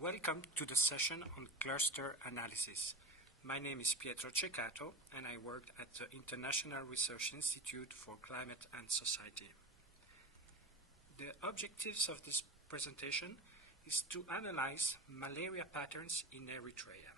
Welcome to the session on cluster analysis. My name is Pietro Ceccato and I work at the International Research Institute for Climate and Society. The objectives of this presentation is to analyze malaria patterns in Eritrea,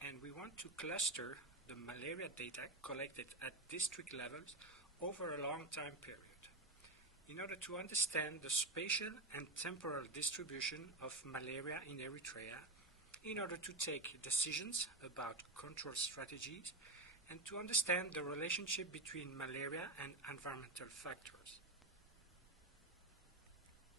and we want to cluster the malaria data collected at district levels over a long time period in order to understand the spatial and temporal distribution of malaria in Eritrea, in order to take decisions about control strategies and to understand the relationship between malaria and environmental factors.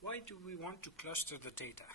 Why do we want to cluster the data?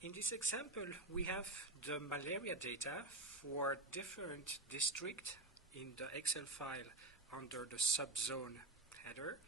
In this example, we have the malaria data for different districts in the Excel file under the subzone header,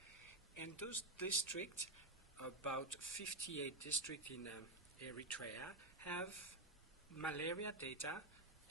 and those districts, about 58 districts in Eritrea, have malaria data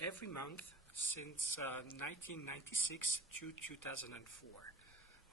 every month since 1996 to 2004.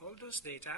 All those data,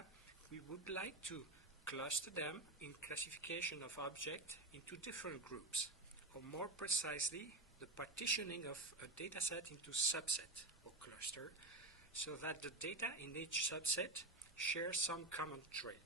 we would like to cluster them in classification of objects into different groups, or more precisely, the partitioning of a dataset into subset or cluster, so that the data in each subset share some common trait.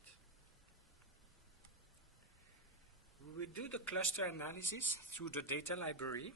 We will do the cluster analysis through the data library,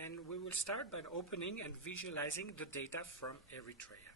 and we will start by opening and visualizing the data from Eritrea.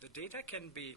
The data can be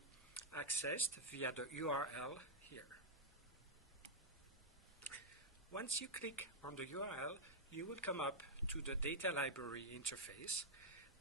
accessed via the URL here. Once you click on the URL, you will come up to the data library interface,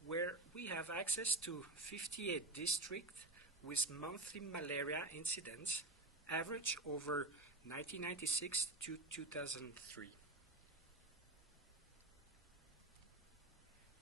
where we have access to 58 districts with monthly malaria incidence, average over 1996 to 2003.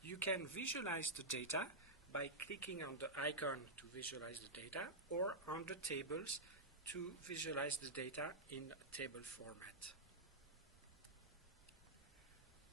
You can visualize the data by clicking on the icon to visualize the data, or on the tables to visualize the data in table format.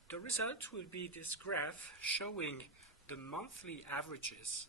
The result will be this graph showing the monthly averages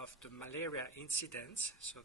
of the malaria incidence, so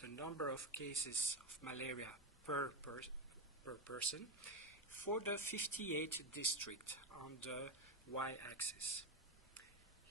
the number of cases of malaria per person, for the 58 districts on the y-axis.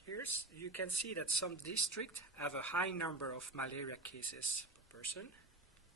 Here you can see that some districts have a high number of malaria cases per person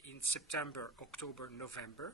in September, October, November,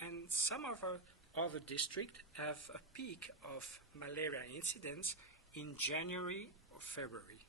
and some of our other districts have a peak of malaria incidence in January or February.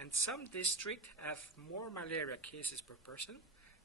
And some districts have more malaria cases per person,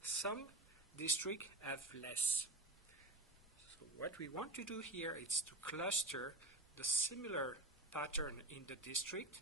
some districts have less. So what we want to do here is to cluster the similar pattern in the district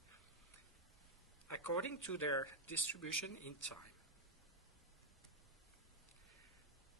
according to their distribution in time.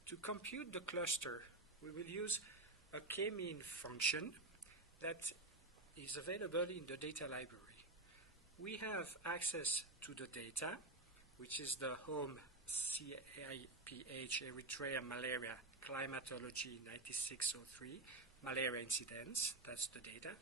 To compute the cluster, we will use a k-mean function that is available in the data library. We have access to the data, which is the home CIPH Eritrea Malaria Climatology 9603 malaria incidence, that's the data,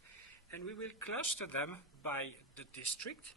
and we will cluster them by the district.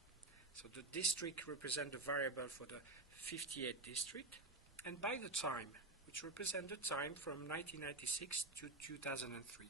So the district represents the variable for the 58 district, and by the time, which represents the time from 1996 to 2003.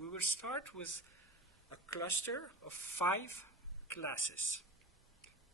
We will start with a cluster of 5 classes,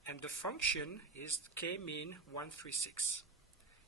and the function is k-mean136.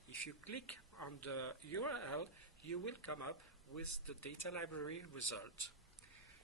If you click on the URL, you will come up with the data library result.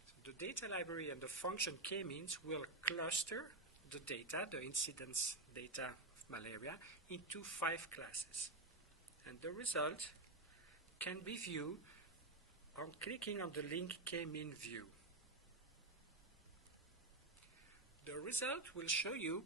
So the data library and the function k-means will cluster the data, the incidence data of malaria, into 5 classes. And the result can be viewed on clicking on the link k-mean view. The result will show you,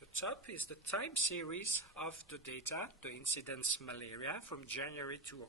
the top is the time series of the data, the incidence malaria from January to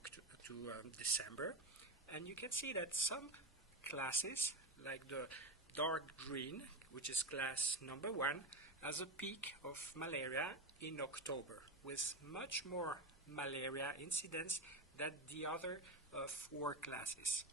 December, and you can see that some classes, like the dark green, which is class number 1, has a peak of malaria in October, with much more malaria incidence than the other 4 classes.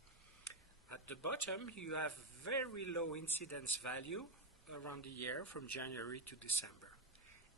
At the bottom, you have very low incidence value around the year from January to December.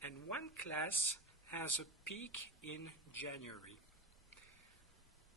And one class has a peak in January.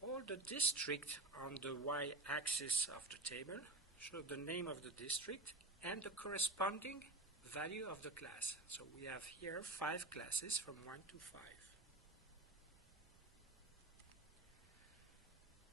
All the districts on the y-axis of the table show the name of the district and the corresponding value of the class. So we have here 5 classes from 1 to 5.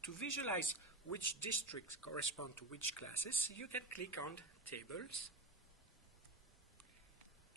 To visualize which districts correspond to which classes, you can click on Tables,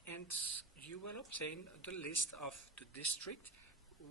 and you will obtain the list of the district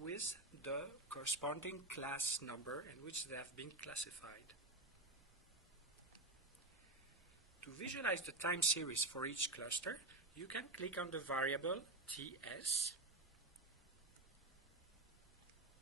with the corresponding class number in which they have been classified. To visualize the time series for each cluster, you can click on the variable TS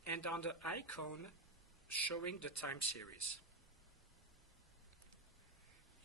and on the icon showing the time series.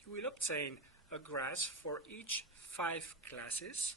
You will obtain a graph for each 5 classes.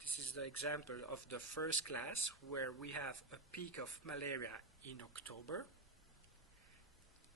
This is the example of the first class where we have a peak of malaria in October.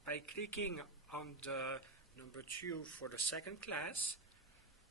By clicking on the number 2 for the second class,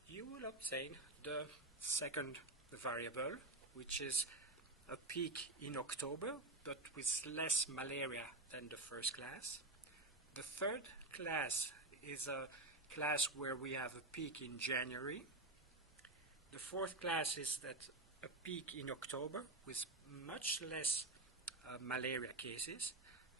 you will obtain the second variable, which is a peak in October, but with less malaria than the first class. The third class is a class where we have a peak in January. The fourth class is that a peak in October with much less malaria cases.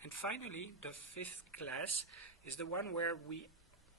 And finally, the fifth class is the one where we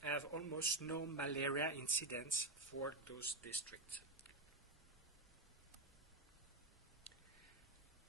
have almost no malaria incidence for those districts.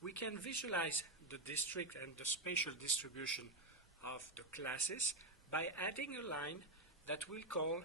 We can visualize the district and the spatial distribution of the classes by adding a line that we'll call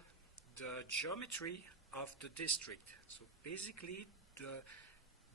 the geometry of the district. So basically the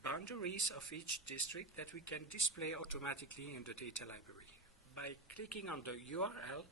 boundaries of each district that we can display automatically in the data library. By clicking on the URL,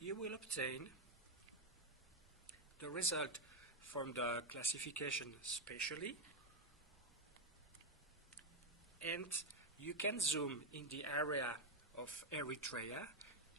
you will obtain the result from the classification spatially, and you can zoom in the area of Eritrea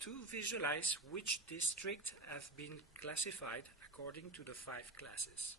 to visualize which districts have been classified according to the 5 classes.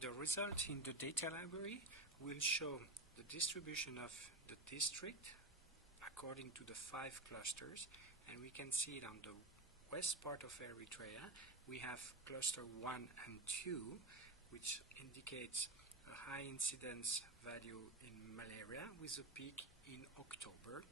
The result in the data library will show the distribution of the district according to the 5 clusters, and we can see it on the west part of Eritrea. We have cluster 1 and 2, which indicates a high incidence value in malaria with a peak in October,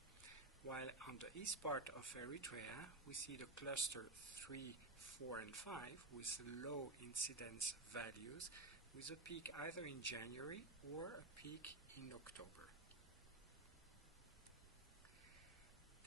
while on the east part of Eritrea we see the cluster 3, 4 and 5 with low incidence values with a peak either in January or a peak in October.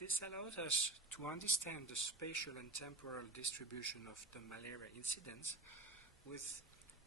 This allows us to understand the spatial and temporal distribution of the malaria incidence with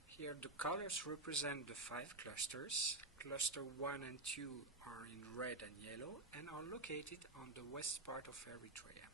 here the colors represent the 5 clusters. Cluster 1 and 2 are in red and yellow and are located on the west part of Eritrea.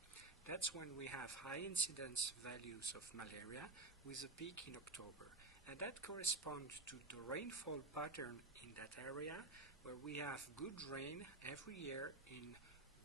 That's when we have high incidence values of malaria with a peak in October. And that corresponds to the rainfall pattern in that area where we have good rain every year in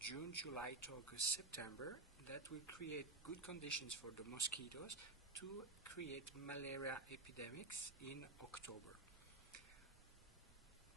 June, July, August, September. That will create good conditions for the mosquitoes to create malaria epidemics in October.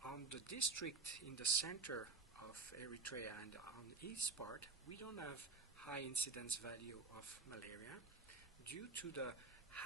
On the district in the center of Eritrea and on the east part, we don't have high incidence value of malaria due to the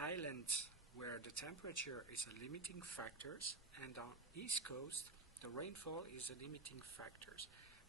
highlands where the temperature is a limiting factor, and on east coast the rainfall is a limiting factor.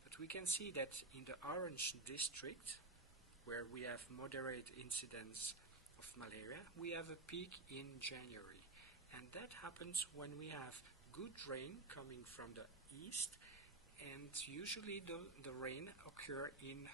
But we can see that in the orange district, where we have moderate incidence of malaria, we have a peak in January, and that happens when we have good rain coming from the east, and usually the rain occur in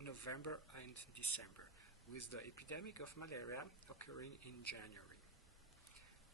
November and December, with the epidemic of malaria occurring in January.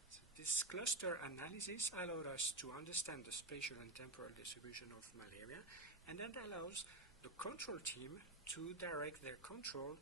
So this cluster analysis allowed us to understand the spatial and temporal distribution of malaria, and that allows the control team to direct their control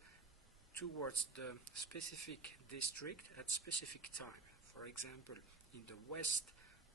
towards the specific district at specific time. For example, in the west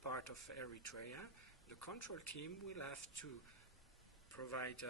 part of Eritrea, the control team will have to provide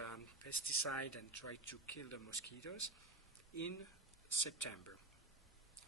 pesticide and try to kill the mosquitoes in September.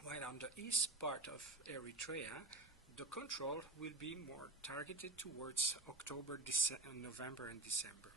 While on the east part of Eritrea, the control will be more targeted towards October, November and December.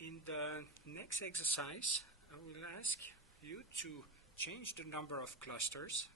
In the next exercise, I will ask you to change the number of clusters,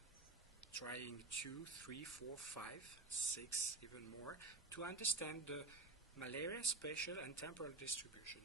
trying 2, 3, 4, 5, 6, even more, to understand the malaria spatial and temporal distribution.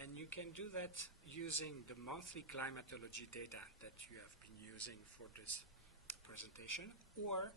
And you can do that using the monthly climatology data that you have been using for this presentation, or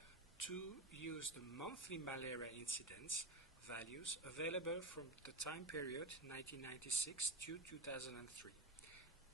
to use the monthly malaria incidence values available from the time period 1996 to 2003.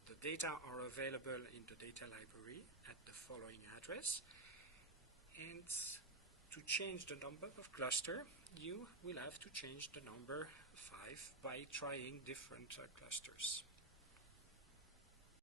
The data are available in the data library at the following address. And to change the number of cluster, you will have to change the number 5 by trying different clusters.